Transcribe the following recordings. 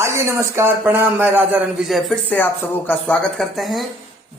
आइए नमस्कार प्रणाम, मैं राजा रणविजय फिर से आप सबों का स्वागत करते हैं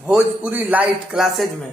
भोजपुरी लाइट क्लासेज में।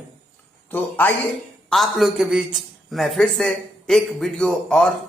तो आइए आप लोग के बीच मैं फिर से एक वीडियो और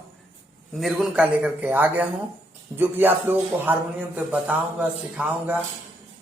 निर्गुण का लेकर के आ गया हूं, जो कि आप लोगों को हारमोनियम पे बताऊंगा, सिखाऊंगा।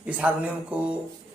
इस हारमोनियम को,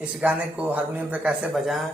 इस गाने को हारमोनियम पे कैसे बजाएं,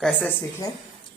कैसे सीखें।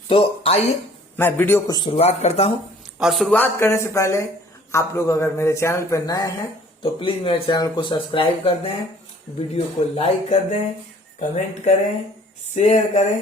तो आइए मैं वीडियो को शुरुआत करता हूं। और शुरुआत करने से पहले आप लोग अगर मेरे चैनल पर नए हैं तो प्लीज मेरे चैनल को सब्सक्राइब कर दें, वीडियो को लाइक कर दें, कमेंट करें, शेयर करें,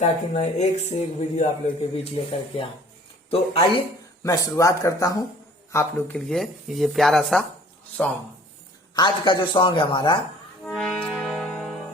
ताकि मैं एक से एक वीडियो आप लोग के बीच लेकर के आऊं। तो आइए मैं शुरुआत करता हूं आप लोग के लिए ये प्यारा सा सॉन्ग। आज का जो सॉन्ग है हमारा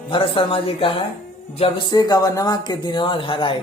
भरत शर्मा जी का है, जब से गवनवा के दिनवा धराए।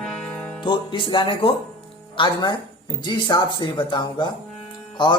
तो इस गाने को आज मैं जी साहब से ही बताऊंगा और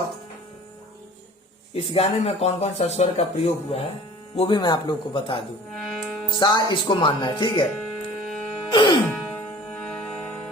इस गाने में कौन कौन सा स्वर का प्रयोग हुआ है वो भी मैं आप लोग को बता दूं। सा इसको मानना है, ठीक है।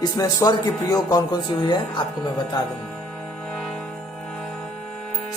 इसमें स्वर की प्रयोग कौन कौन सी हुई है आपको मैं बता दूंगा।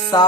सा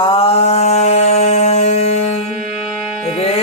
रे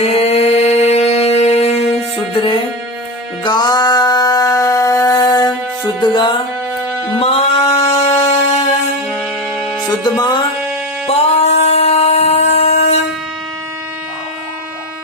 शुद्ध रे, गा शुद्ध गा, मा शुद्ध मा, पा।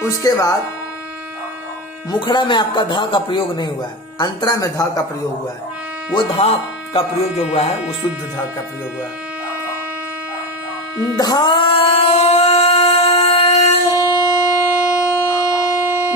उसके बाद मुखड़ा में आपका धा का प्रयोग नहीं हुआ है, अंतरा में धा का प्रयोग हुआ है। वो धा का प्रयोग जो हुआ है वो शुद्ध धा का प्रयोग हुआ है। धा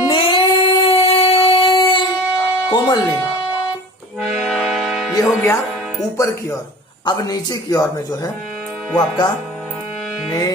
ने कोमल ने, ये हो गया ऊपर की ओर। अब नीचे की ओर में जो है वो आपका ने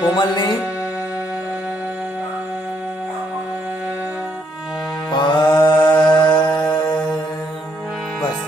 कोमल ने, बस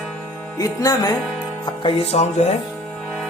इतना में आपका ये सॉन्ग जो है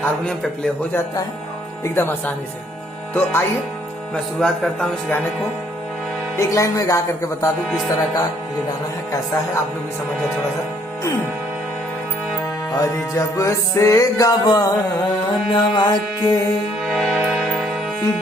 हारमोनियम पे प्ले हो जाता है एकदम आसानी से। तो आइए मैं शुरुआत करता हूँ इस गाने को। एक लाइन में गा करके बता दूं किस तरह का ये गाना है, कैसा है, आप लोग भी समझिए थोड़ा सा। और जब से गवनवा के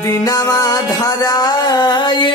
दिनवा धराए,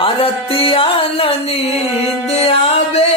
अरतिया नींद आवे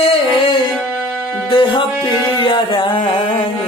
देह पियराए।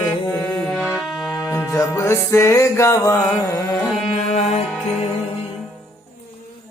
जब से गवनवा के।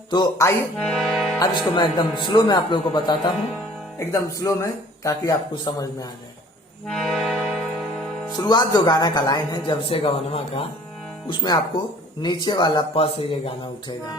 तो आइए अब इसको मैं एकदम स्लो में आप लोगों को बताता हूँ, एकदम स्लो में, ताकि आपको समझ में आ जाए। शुरुआत जो गाना का लाइन है जब से गवनवा का, उसमें आपको नीचे वाला प से ये गाना उठेगा।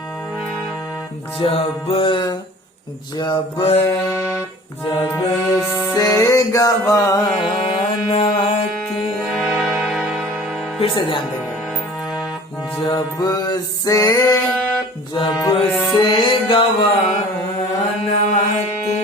जब जब जब से गवनवा के, फिर से ध्यान देंगे। जब से गवनवा के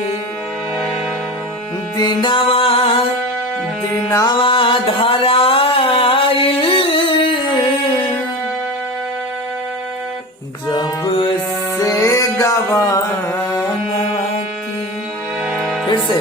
दिनवा धराए। जब से गवनवा के, फिर से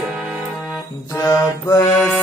जब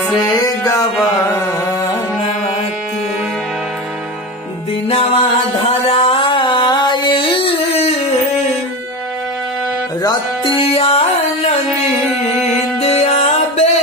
से गवनवा के दिनवा धराए, रतिया नींद आवे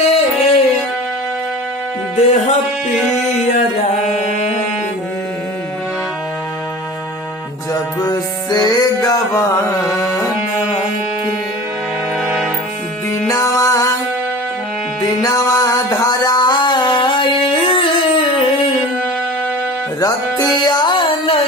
देह पियराए। जब से गवनवा के दिनवा धराए, रतिया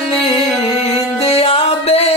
नींद आवे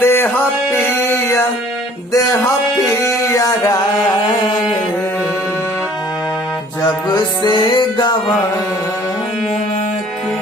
देह पियराए। जब से गवनवा के।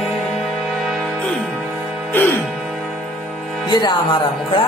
ये रहा हमारा मुखड़ा।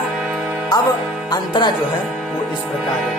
अब अंतरा जो है वो इस प्रकार है।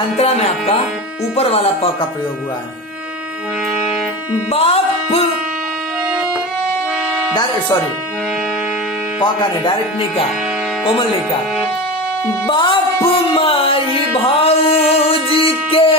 अंतरा में आपका ऊपर वाला प का प्रयोग हुआ है। बाप डायरेक्ट, सॉरी प का नहीं, डायरेक्ट नहीं का, कोमल नहीं का। बाप माई भाऊजी के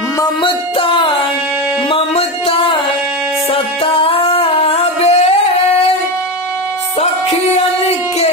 ममता ममता सतावे, सखियन के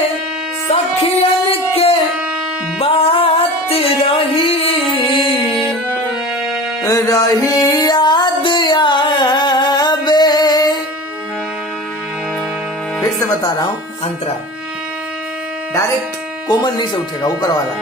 बात रही याद आवे। फिर से बता रहा हूं, अंतरा डायरेक्ट कोमल नहीं से उठेगा, ऊपर वाला।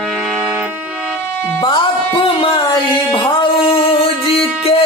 बाप माई भौजी के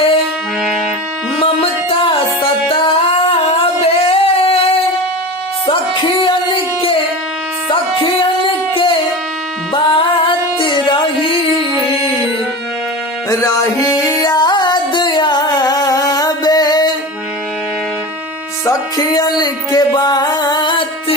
ममता सतावे, सखियन के बात रही याद आवे, सखियन के बात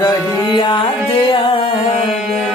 रही याद आवे।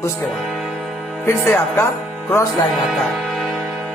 उसके बाद फिर से आपका क्रॉस लाइन आता है,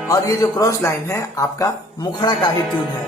और ये जो क्रॉस लाइन है आपका मुखड़ा का ही ट्यून है।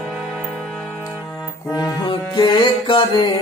कुह के करे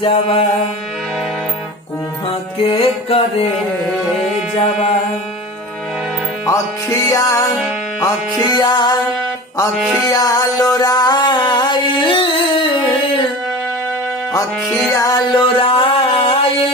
जावा, कुह के करे जावा, अखिया अखिया अखिया लोराई, अखिया लोराई,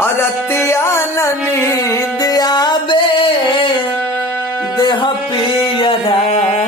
अरतिया नींद आवे, देह पियराए,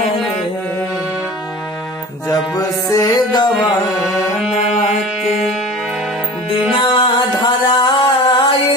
जब से गवाना के दिना धराई,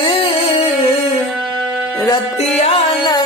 रतिया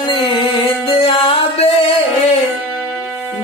नींद आवे,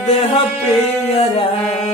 देह पियराए,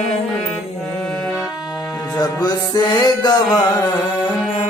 जब से गवाना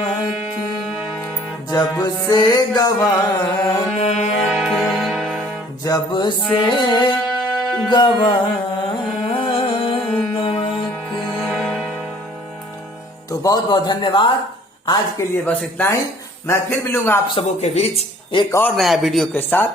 के, जब से गवाना के, जब से गवाना के। तो बहुत बहुत धन्यवाद, आज के लिए बस इतना ही। मैं फिर मिलूंगा आप सबों के बीच एक और नया वीडियो के साथ।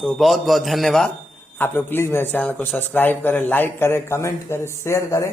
तो बहुत बहुत धन्यवाद। आप लोग प्लीज मेरे चैनल को सब्सक्राइब करें, लाइक करें, कमेंट करें, शेयर करें,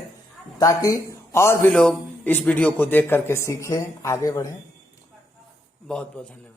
ताकि और भी लोग इस वीडियो को देख करके सीखें, आगे बढ़ें। बहुत बहुत धन्यवाद।